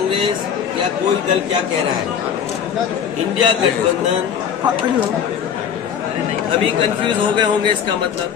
कांग्रेस या कोई दल क्या कह रहा है, इंडिया गठबंधन, हम ही कंफ्यूज हो गए होंगे। इसका मतलब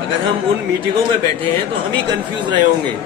अगर हम उन मीटिंगों में बैठे हैं तो हम ही कंफ्यूज रहे होंगे।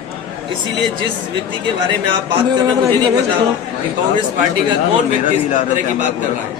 इसीलिए जिस व्यक्ति के बारे में आप बात कर रहे हैं, मुझे नहीं पता कि कांग्रेस पार्टी का कौन व्यक्ति इस तरह की बात कर रहा है।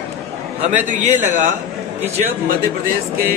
हमें तो ये लगा कि जब मध्य प्रदेश के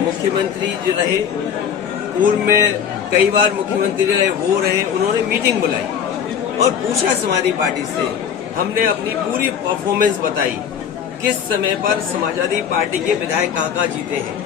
मुख्यमंत्री जो रहे, पूर्व में कई बार मुख्यमंत्री रहे, वो रहे, उन्होंने मीटिंग बुलाई और पूछा समाजवादी पार्टी से। हमने अपनी पूरी परफॉर्मेंस बताई, किस समय पर समाजवादी पार्टी के विधायक कहाँ जीते हैं,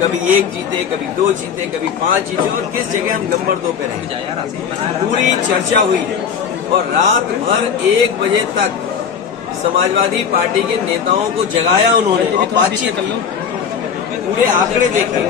कभी 1 जीते, कभी 2 जीते, कभी 5 जीते और किस जगह हम नंबर 2 पे रहे। पूरी चर्चा हुई और रात भर 1 बजे तक समाजवादी पार्टी के नेताओं को जगाया उन्होंने और बातचीत की, पूरे आंकड़े देखे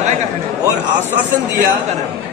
और आश्वासन दिया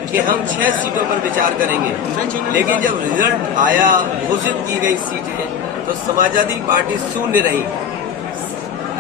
कि हम 6 सीटों पर विचार करेंगे। लेकिन जब रिजल्ट आया, घोषित की गई सीटें, तो समाजवादी पार्टी शून्य रही।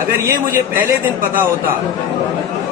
अगर ये मुझे पहले दिन पता होता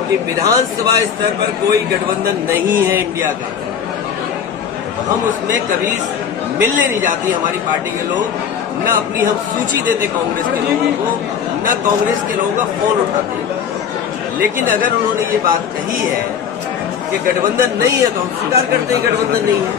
कि विधानसभा स्तर पर कोई गठबंधन नहीं है इंडिया का, तो हम उसमें कभी मिलने नहीं जाती हमारी पार्टी के लोग, न अपनी हम सूची देते कांग्रेस के लोगों को, न कांग्रेस के लोगों का फोन उठाते। लेकिन अगर उन्होंने ये बात कही है कि गठबंधन नहीं है, तो हम स्वीकार करते हैं गठबंधन नहीं है।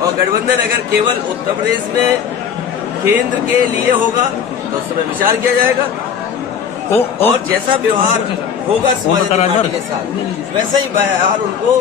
और गठबंधन अगर केवल उत्तर प्रदेश में केंद्र के लिए होगा तो उस समय विचार किया जाएगा और जैसा व्यवहार होगा समाजवादी पार्टी के साथ, वैसा ही व्यवहार उनको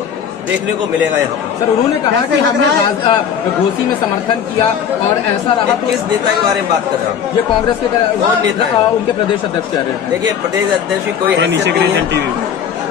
देखने को मिलेगा यहाँ। सर, उन्होंने कहा कि हमने घोषी में समर्थन किया और ऐसा रहा। किस नेता के बारे में बात कर रहा हूँ? ये कांग्रेस के कौन नेता है? उनके प्रदेश अध्यक्ष कह रहे हैं। देखिए, प्रदेश अध्यक्ष की कोई हैसियत नहीं है।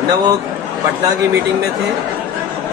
न वो पटना की मीटिंग में थे,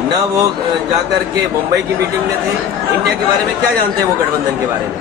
न वो जाकर के मुंबई की मीटिंग में थे। इंडिया के बारे में क्या जानते हैं वो गठबंधन के बारे में?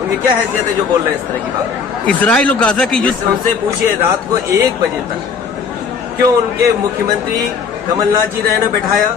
उनकी क्या हैसियत है जो बोल रहे हैं इस तरह की बात? इजराइल और गाजा की युद्ध, उनसे पूछिए रात को 1 बजे तक क्यों उनके मुख्यमंत्री कमलनाथ जी ने बैठाया,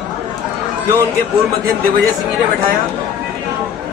क्यों उनके पूर्व मुख्यमंत्री दिग्विजय सिंह जी ने बैठाया?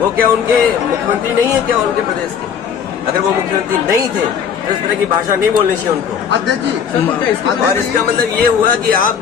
वो क्या उनके मुख्यमंत्री नहीं है क्या उनके प्रदेश के? अगर वो मुख्यमंत्री नहीं थे तो इस तरह की भाषा नहीं बोलनी चाहिए उनको। अध्यक्ष जी, और इसका मतलब ये हुआ कि आप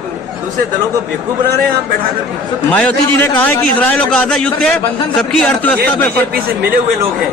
दूसरे दलों को बेवकूफ बना रहे हैं आप बैठा करके। मायावती जी ने कहा है कि इजराइल और गाजा युद्ध से सबकी अर्थव्यवस्था पे बीजेपी से मिले हुए लोग हैं,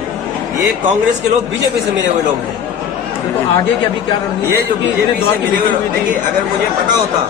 ये कांग्रेस के लोग बीजेपी से मिले हुए लोग हैं। तो आगे की अभी क्या रणनीति? ये जो बीजेपी से मिले हुए लोग, देखिए, अगर मुझे पता होता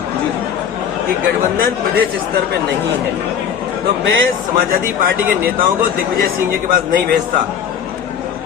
कि गठबंधन प्रदेश स्तर पे नहीं है तो मैं समाजवादी पार्टी के नेताओं को दिग्विजय सिंह जी के पास नहीं भेजता।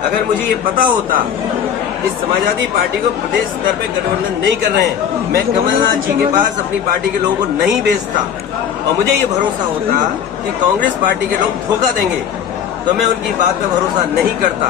अगर मुझे ये पता होता कि समाजवादी पार्टी को प्रदेश स्तर पे गठबंधन नहीं कर रहे हैं, मैं कमलनाथ जी के पास अपनी पार्टी के लोगों को नहीं भेजता। और मुझे ये भरोसा होता कि कांग्रेस पार्टी के लोग धोखा देंगे तो मैं उनकी बात पर भरोसा नहीं करता।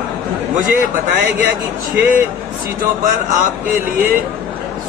मुझे बताया गया कि 6 सीटों पर आपके लिए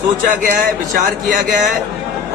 सोचा गया है, विचार किया गया है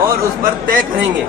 और उस पर तय करेंगे।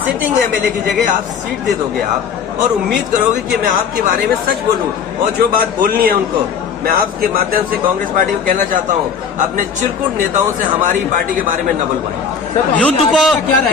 सिटिंग एमएलए की जगह आप सीट दे दोगे आप और उम्मीद करोगे कि मैं आपके बारे में सच बोलूं और जो बात बोलनी है उनको। मैं आपके माध्यम से कांग्रेस पार्टी को कहना चाहता हूं, अपने चिरकुट नेताओं से हमारी पार्टी के बारे में न बुलवाएं। युद्ध को,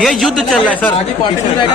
ये युद्ध चल रहा है सर,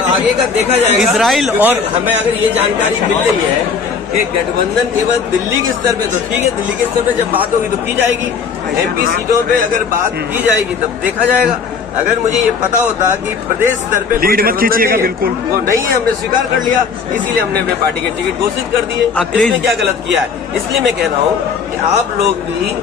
आगे का देखा जाएगा। इजराइल और हमें अगर ये जानकारी मिल रही है कि गठबंधन केवल दिल्ली के स्तर पे, तो ठीक है, दिल्ली के स्तर पे जब बात होगी तो की जाएगी। एमपी सीटों पे अगर बात की जाएगी तब देखा जाएगा। अगर मुझे ये पता होता कि प्रदेश स्तर पे लीड मत कीजिएगा, बिल्कुल वो नहीं है, हमने स्वीकार कर लिया, इसीलिए हमने अपने पार्टी के टिकट घोषित कर दिए। इसमें क्या गलत किया है? इसलिए मैं कह रहा हूँ कि आप लोग भी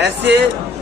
ऐसे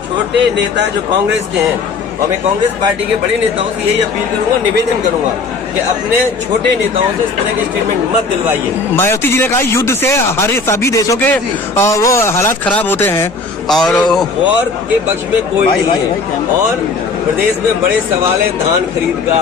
छोटे नेता जो कांग्रेस के हैं, और मैं कांग्रेस पार्टी के बड़े नेताओं से यही अपील करूंगा, निवेदन करूंगा कि अपने छोटे नेताओं से इस तरह के स्टेटमेंट मत दिलवाइए। मायावती जी ने कहा युद्ध से हमारे सभी देशों के वो हालात खराब होते हैं और वॉर के पक्ष में कोई नहीं है। और प्रदेश में बड़े सवाल है धान खरीद का।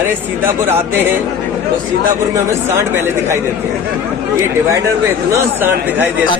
अरे सीतापुर आते हैं तो सीतापुर में हमें सांड पहले दिखाई देते हैं, ये डिवाइडर में इतना सांड दिखाई दे रहा है।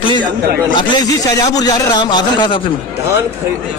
अखिलेश जी शाहजहांपुर जा रहे हैं आजम खान साहब से, धान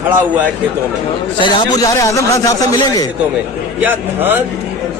खड़ा हुआ है खेतों में। शाहजहांपुर जा रहे हैं आजम खान साहब से मिलेंगे खेतों में क्या धान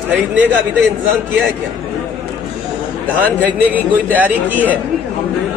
खरीदने का अभी तक इंतजाम किया है क्या? धान खरीदने की कोई तैयारी की है?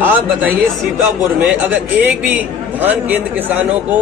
आप बताइए, सीतापुर में अगर एक भी धान केंद्र किसानों को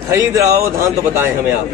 खरीद रहा हो धान तो बताएं हमें आप।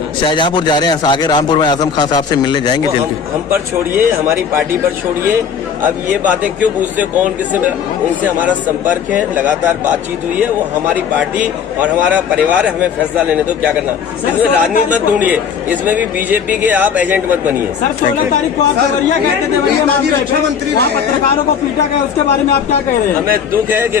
शाहजहांपुर जा रहे हैं, आगे रामपुर में आजम खान साहब से मिलने जाएंगे। हम पर छोड़िए, हमारी पार्टी पर छोड़िए, अब ये बातें क्यों पूछते हो, कौन किससे उनसे हमारा संपर्क है, लगातार बातचीत हुई है। वो हमारी पार्टी और हमारा परिवार है, हमें फैसला लेने दो क्या करना। इसमें राजनीति मत ढूंढिए, इसमें भी बीजेपी के आप एजेंट मत बनिए। सर 16 तारीख को आप देवरिया गए थे, देवरिया में रक्षा मंत्री वहाँ पत्रकारों को पीटा गया, उसके बारे में आप क्या कह रहे हैं? हमें दुख है कि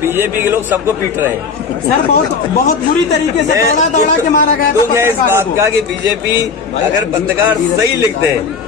बीजेपी के लोग सबको पीट रहे हैं। सर बहुत बुरी तरीके से दौड़ा के मारा गया। दुख है इस बात का कि बीजेपी अगर पत्रकार सही लिखते हैं,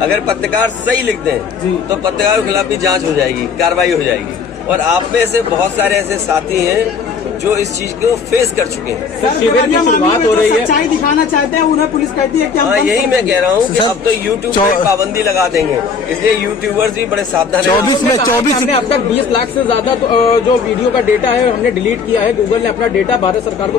अगर पत्रकार सही लिखते हैं तो पत्रकारों के खिलाफ भी जांच हो जाएगी, कार्रवाई हो जाएगी। और आप में से बहुत सारे ऐसे साथी हैं जो इस चीज को फेस कर चुके हैं। सर शिविर की शुरुआत हो रही है, सच्चाई दिखाना चाहते हैं, उन्हें पुलिस कहती है कि हाँ, यही मैं कह रहा हूँ कि अब तो यूट्यूब पे पाबंदी लगा देंगे, इसलिए यूट्यूबर्स भी बड़े सावधान हैं। 24 हमने अब तक 20 लाख से ज्यादा जो वीडियो का डेटा है हमने डिलीट किया है। गूगल ने अपना डेटा भारत सरकार को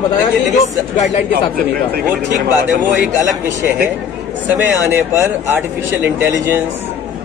बताया कि जो गाइडलाइन के हिसाब से नहीं था। वो ठीक बात है, वो एक अलग विषय है। समय आने पर आर्टिफिशियल इंटेलिजेंस,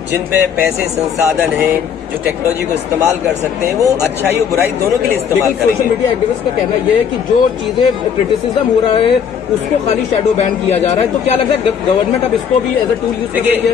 जिन पे पैसे संसाधन हैं, जो टेक्नोलॉजी को इस्तेमाल कर सकते हैं, वो अच्छाई और बुराई दोनों के लिए इस्तेमाल करेंगे। सोशल मीडिया एक्टिविस्ट का कहना यह है कि जो चीजें क्रिटिसिज्म हो रहा है उसको खाली शैडो बैन किया जा रहा है। तो क्या लगता है गवर्नमेंट अब इसको भी एज अ टूल यूज कर रही है?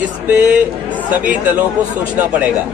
इस पे सभी दलों को सोचना पड़ेगा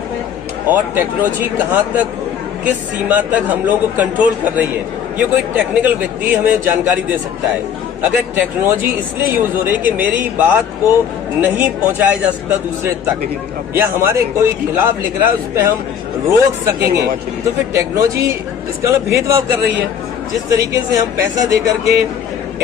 और टेक्नोलॉजी कहाँ तक, किस सीमा तक हम लोगों को कंट्रोल कर रही है, ये कोई टेक्निकल व्यक्ति हमें जानकारी दे सकता है। अगर टेक्नोलॉजी इसलिए यूज हो रही है कि मेरी बात को नहीं पहुंचाया जा सकता दूसरे तक, या हमारे कोई खिलाफ लिख रहा है उस पर हम रोक सकेंगे, तो फिर टेक्नोलॉजी इसका मतलब भेदभाव कर रही है। जिस तरीके से हम पैसा दे करके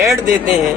ऐड देते हैं,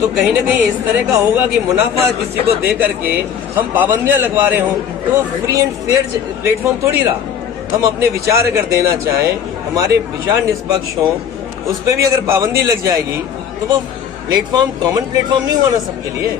तो कहीं ना कहीं इस तरह का होगा कि मुनाफा किसी को दे करके हम पाबंदियां लगवा रहे हों, तो वो फ्री एंड फेयर प्लेटफॉर्म थोड़ी रहा। हम अपने विचार अगर देना चाहें, हमारे विचार निष्पक्ष हों, उस पर भी अगर पाबंदी लग जाएगी तो वो प्लेटफॉर्म कॉमन प्लेटफॉर्म नहीं हुआ ना सबके लिए।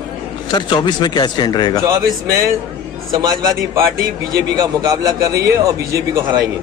सर 24 में क्या स्टैंड रहेगा? 24 में समाजवादी पार्टी बीजेपी का मुकाबला कर रही है और बीजेपी को हराएंगे।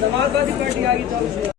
समाजवादी पार्टी आगे